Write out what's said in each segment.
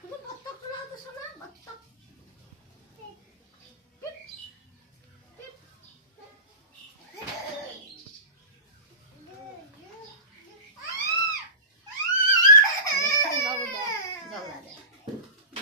তুমি বত্তক খাও তো শোনা, বত্তক।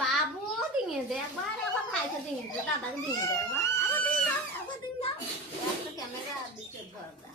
বাবু দিয়ে দে একবার, আবার ভাইকে দিয়ে দে, দাদাকে দিয়ে দে একবার, আবার দিয়ে দাও, আবার দিয়ে দাও। একটা ক্যামেরা দিচ্ছে দরজা।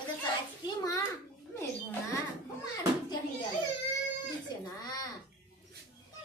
ওদের কাজ কি মা? মেজবো না, তোমার দিচ্ছে হয়ে গেল, দিচ্ছে না।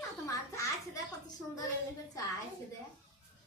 না তোমার চা আছে দেখ, কত সুন্দর এদিকে চা আছে দেখ।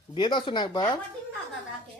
দিয়ে দাও শোনা একবার। আবার দিন দাও দাদাকে।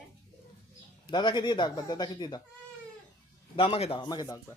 দাদাকে দিয়ে দাও একবার, দাদাকে দিয়ে দাও। দাও আমাকে দাও, আমাকে দাও একবার।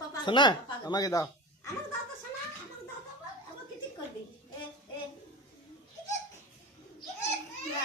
পাপা শোনা পাপা আমাকে দাও। আমাকে দাও তো শোনা, আমাকে দাও তো আবার কিছু করবি।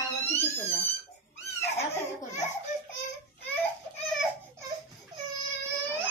আবার কিছু করে দাও, আবার কিছু করে দাও।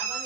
আবার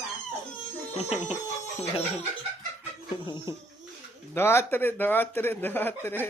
লাস্ট ধরে ধরে ধরে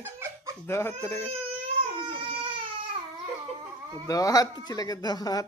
ধরে ধর ছেলেকে ধর।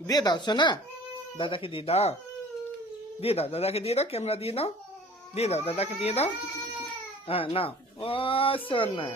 দিয়ে দাও শোনা, দাদাকে দিয়ে দাও, দিয়ে দাও দাদাকে দিয়ে দাও, ক্যামেরা দিয়ে দাও, দিয়ে দাও দাদাকে দিয়ে দাও। হ্যাঁ নাও। ও সোনা,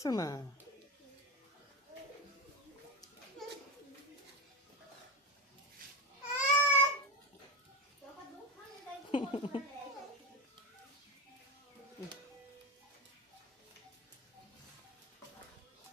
সোনা।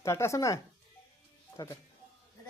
টাটা সোনা, টাটা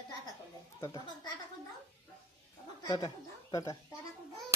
টাটা করে দাও, টাটা টাটা করে দাও, টাটা টাটা। টাটা করে দাও।